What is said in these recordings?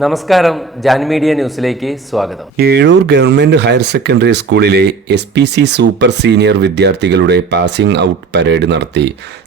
നമസ്കാരം, ജാൻ മീഡിയ ന്യൂസിലേക്ക് സ്വാഗതം. ഏഴൂർ ഗവൺമെന്റ് ഹയർ സെക്കൻഡറി സ്കൂളിലെ SPC സൂപ്പർ സീനിയർ വിദ്യാർത്ഥികളുടെ പാസിംഗ് ഔട്ട് പരേഡ് നടത്തി.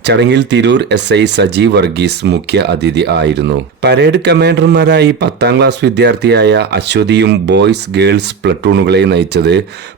ചടങ്ങിൽ തിരൂർ SI സജീവ് വർഗീസ് മുഖ്യ അതിഥി ആയിരുന്നു. പരേഡ് കമാൻഡർമാരായി 10ാം ക്ലാസ് വിദ്യാർത്ഥിയായ അശ്വതിയും ബോയ്സ് ഗേൾസ് പ്ലട്ടൂണുകളെ നയിച്ചത്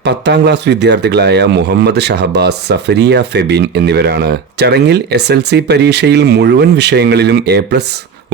10ാം ക്ലാസ് വിദ്യാർത്ഥികളായ മുഹമ്മദ് ഷഹബാസ്, സഫരിയ ഫെബിൻ എന്നിവരാണ്. ചടങ്ങിൽ SLC പരീക്ഷയിൽ മുഴുവൻ വിഷയങ്ങളിലും A+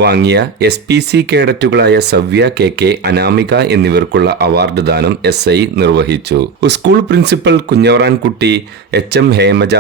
വാങ്ങിയ SPC കേഡറ്റുകളായ സവ്യ KK, അനാമിക എന്നിവർക്കുള്ള അവാർഡ് ദാനം SI നിർവഹിച്ചു. School principal Kunjavarankutty, HM Hemaja,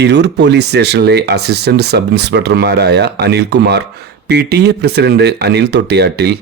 Tirur police സ്റ്റേഷനിലെ അസിസ്റ്റന്റ് സബ് ഇൻസ്പെക്ടർമാരായ Anilkumar, PTA president Anil Thottiyattil,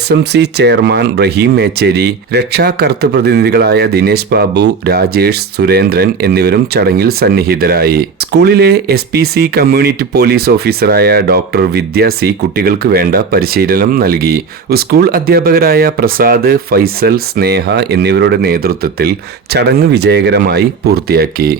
SMC chairman Rahim Mecheri, രക്ഷാകർത്തൃ പ്രതിനിധികളായ ദിനേശ് ബാബു, രാജേഷ്, സുരേന്ദ്രൻ എന്നിവരും ചടങ്ങിൽ സന്നിഹിതരായി. സ്കൂളിലെ SPC കമ്മ്യൂണിറ്റി പോലീസ് ഓഫീസറായ ഡോക്ടർ വിദ്യ C കുട്ടികൾക്ക് വേണ്ട പരിശീലനം നൽകി. സ്കൂൾ അധ്യാപകരായ പ്രസാദ്, ഫൈസൽ, സ്നേഹ എന്നിവരുടെ നേതൃത്വത്തിൽ ചടങ്ങ് വിജയകരമായി പൂർത്തിയാക്കി.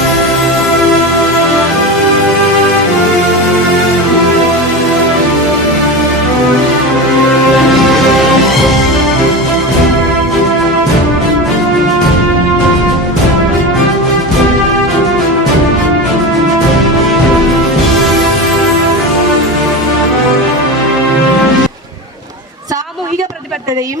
പ്രതിബദ്ധതയും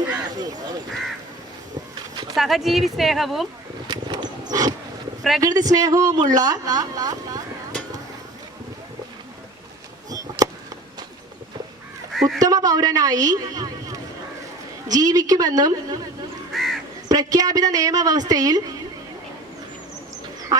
സഹജീവി സ്നേഹവും പ്രകൃതി സ്നേഹവുമുള്ള ഉത്തമ പൗരനായി ജീവിക്കുമെന്നും പ്രഖ്യാപിത നിയമവ്യവസ്ഥയിൽ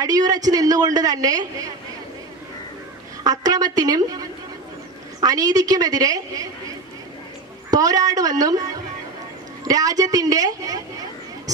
അടിയുറച്ചു നിന്നുകൊണ്ട് തന്നെ അക്രമത്തിനും അനീതിക്കുമെതിരെ പോരാടുമെന്നും രാജ്യത്തിന്റെ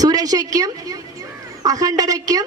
സുരക്ഷയ്ക്കും അഖണ്ഡതയ്ക്കും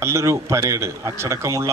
നല്ലൊരു പരേഡ്, അച്ചടക്കമുള്ള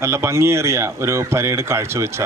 നല്ല ഭംഗിയേറിയ ഒരു പരേഡ് കാഴ്ചവെച്ച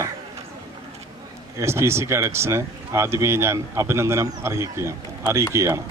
SPC കാഡറ്റ്സിന് ആദ്യമേ ഞാൻ അഭിനന്ദനം അറിയിക്കുകയാണ്.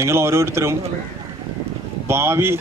നിങ്ങൾ ഓരോരുത്തരും ഭാവി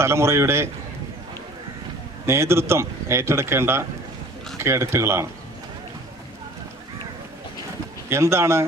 തലമുറയുടെ നേതൃത്വം ഏറ്റെടുക്കേണ്ട കേഡറ്റുകളാണ്. എന്താണ്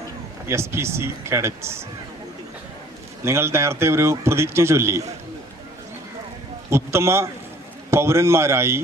SPC കാഡറ്റ്സ്? നിങ്ങൾ നേരത്തെ ഒരു പ്രതിജ്ഞ ചൊല്ലി, ഉത്തമ പൗരന്മാരായി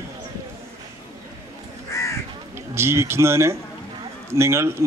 ജീവിക്കുന്നതിന്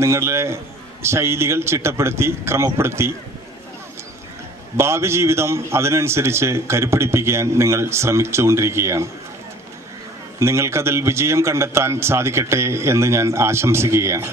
നിങ്ങളുടെ ശൈലികൾ ചിട്ടപ്പെടുത്തി ക്രമപ്പെടുത്തി ഭാവി ജീവിതം അതിനനുസരിച്ച് കരുപിടിപ്പിക്കാൻ നിങ്ങൾ ശ്രമിച്ചുകൊണ്ടിരിക്കുകയാണ്. നിങ്ങൾക്കതിൽ വിജയം കണ്ടെത്താൻ സാധിക്കട്ടെ എന്ന് ഞാൻ ആശംസിക്കുകയാണ്.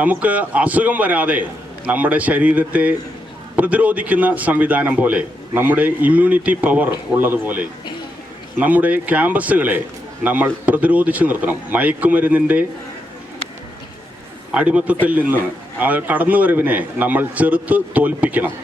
നമുക്ക് അസുഖം വരാതെ നമ്മുടെ ശരീരത്തെ പ്രതിരോധിക്കുന്ന സംവിധാനം പോലെ, നമ്മുടെ ഇമ്മ്യൂണിറ്റി പവർ ഉള്ളതുപോലെ നമ്മുടെ ക്യാമ്പസുകളെ നമ്മൾ പ്രതിരോധിച്ചു നിർത്തണം. മയക്കുമരുന്നിൻ്റെ അടിമത്തത്തിൽ നിന്ന് കടന്നുവരവിനെ നമ്മൾ ചെറുത്ത് തോൽപ്പിക്കണം.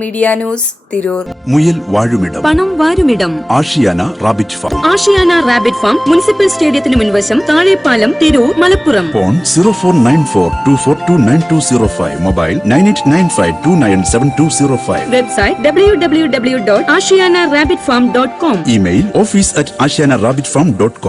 Media news Tirur. മുയൽ വാഴുമിടം, പണം വാരുമിടം, Ashiyana rabbit farm. Ashiyana rabbit farm municipal സ്റ്റേഡിയത്തിന് മുൻവശം, Thazhepalam, Tirur, Malappuram. Phone 049424292005. Mobile 9895297205. Website www.ashiyanarabbitfarm.com. Email office@ashiyanarabbitfarm.com.